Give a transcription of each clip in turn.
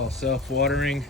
all self-watering.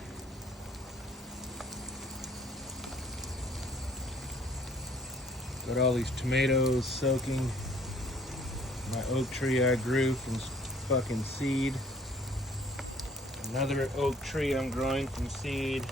Got all these tomatoes soaking. My oak tree I grew from fucking seed. Another oak tree I'm growing from seed.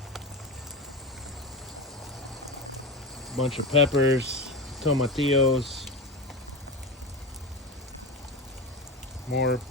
A bunch of peppers, tomatillos. More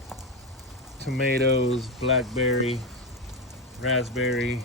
tomatoes, blackberry, raspberry.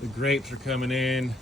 The grapes are coming in.